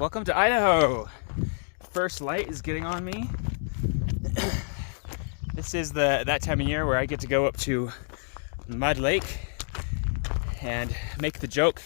Welcome to Idaho. First light is getting on me. This is that time of year where I get to go up to Mud Lake and make the joke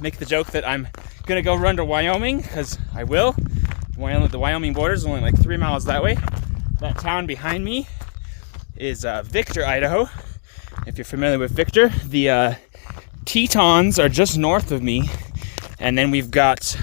that I'm gonna go run to Wyoming, because I will. The Wyoming border is only like 3 miles that way. That town behind me is Victor, Idaho. If you're familiar with Victor, the Tetons are just north of me, and then we've got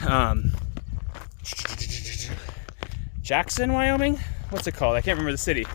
Jackson, Wyoming. What's it called? I can't remember the city.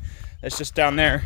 That's just down there.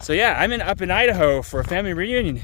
So yeah, I'm up in Idaho for a family reunion,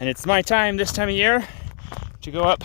and it's my time this time of year to go up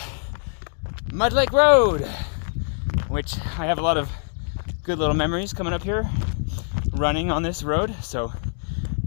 Mud Lake Road, which I have a lot of good little memories coming up here running on this road. So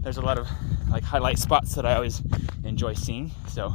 there's a lot of like highlight spots that I always enjoy seeing. So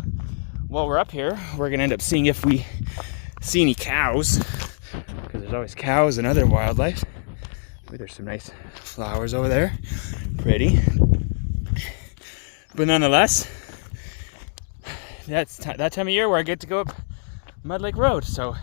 while we're up here, we're gonna end up seeing if we see any cows, because there's always cows and other wildlife. Ooh, there's some nice flowers over there, pretty. But nonetheless, that's that time of year where I get to go up Mud Lake Road. So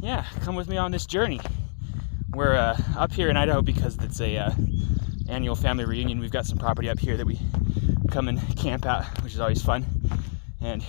yeah, come with me on this journey. We're up here in Idaho because it's a annual family reunion. We've got some property up here that we come and camp at, which is always fun. And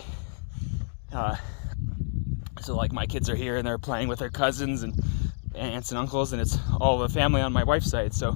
so like my kids are here and they're playing with their cousins and aunts and uncles, and it's all the family on my wife's side. So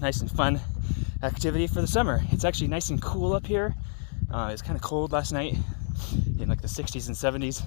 nice and fun activity for the summer. It's actually nice and cool up here. It's kind of cold last night, in like the 60s and 70s,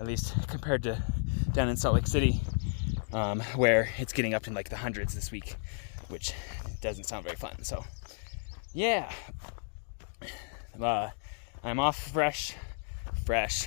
at least compared to down in Salt Lake City, where it's getting up in like the hundreds this week, which doesn't sound very fun. So yeah, I'm off fresh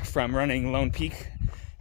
from running Lone Peak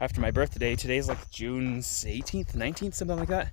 after my birthday. Today's like June 18th, 19th, something like that.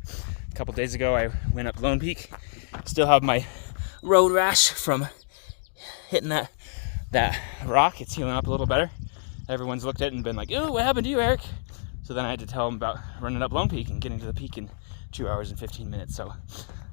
A couple days ago I went up Lone Peak. Still have my road rash from hitting that rock. It's healing up a little better. Everyone's looked at it and been like, "Ooh, what happened to you, Eric?" So then I had to tell them about running up Lone Peak and getting to the peak in 2 hours and 15 minutes. So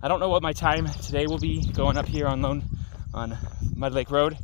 I don't know what my time today will be going up here on Mud Lake Road.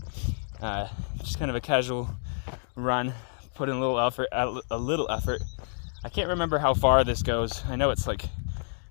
Just kind of a casual run, put in a little effort. I can't remember how far this goes. I know it's like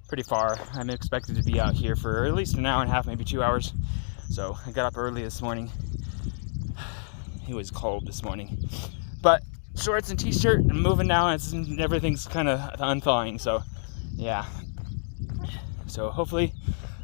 pretty far. I'm expected to be out here for at least an hour and a half, maybe 2 hours. So I got up early this morning. It was cold this morning, but shorts and t-shirt, I'm moving now, and everything's kind of unthawing. So yeah, so hopefully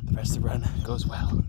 the rest of the run goes well.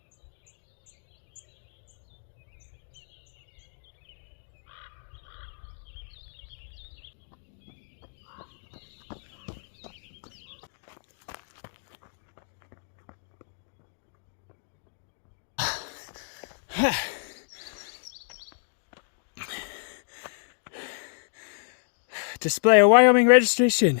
Display a Wyoming registration.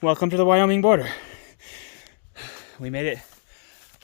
Welcome to the Wyoming border. We made it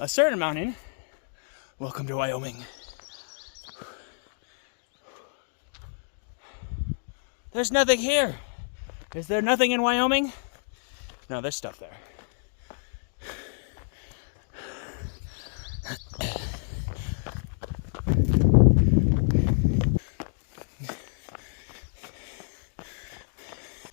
a certain amount in. Welcome to Wyoming. There's nothing here. Is there nothing in Wyoming? No, there's stuff there.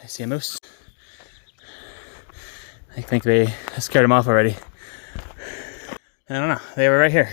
I see a moose. I think they scared him off already. I don't know. They were right here.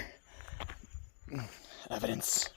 Evidence.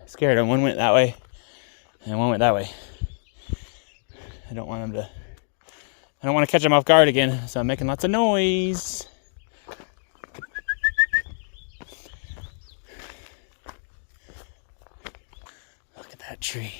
I scared them. One went that way, and one went that way. I don't want them to I don't want to catch them off guard again, so I'm making lots of noise. Look at that tree.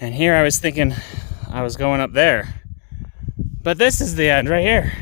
And here I was thinking I was going up there. But this is the end right here.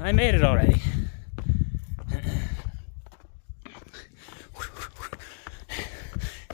I made it already.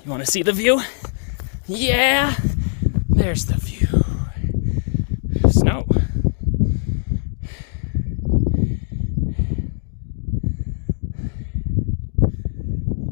You want to see the view? Yeah! There's the view. Snow.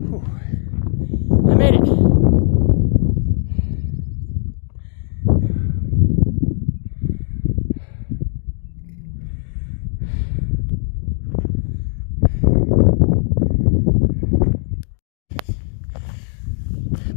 Whew. I made it.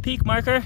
Peak marker.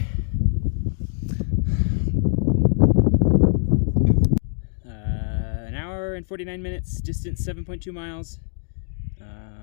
An hour and 49 minutes, distance 7.2 miles.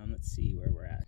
Let's see where we're at.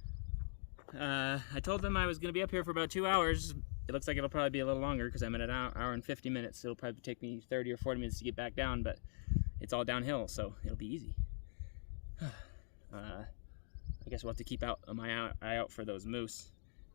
I told them I was going to be up here for about 2 hours. It looks like it'll probably be a little longer because I'm at an hour and 50 minutes. It'll probably take me 30 or 40 minutes to get back down, but it's all downhill, so it'll be easy. I guess we'll have to keep my eye out for those moose.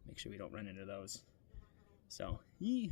Make sure we don't run into those. So, yeah.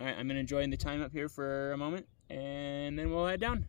Alright, I'm enjoying the time up here for a moment, and then we'll head down.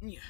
Yeah.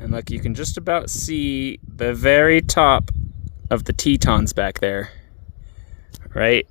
And look, you can just about see the very top of the Tetons back there. Right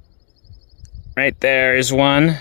there is one,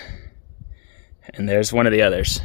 and there's one of the others.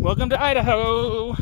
Welcome to Idaho!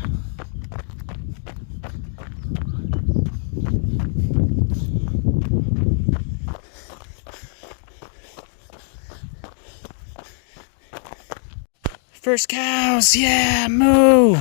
First cows, yeah, moo!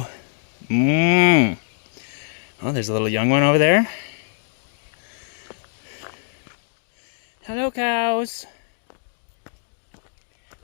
Mmm. Oh, there's a little young one over there. Hello, cows.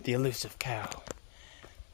The elusive cow.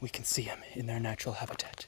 We can see them in their natural habitat.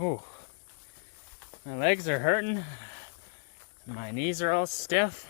Oh, my legs are hurting. My knees are all stiff.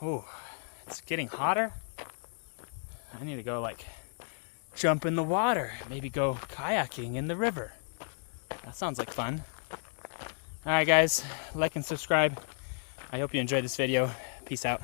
Oh, it's getting hotter. I need to go jump in the water. Maybe go kayaking in the river. That sounds like fun. Alright guys, like and subscribe. I hope you enjoyed this video. Peace out.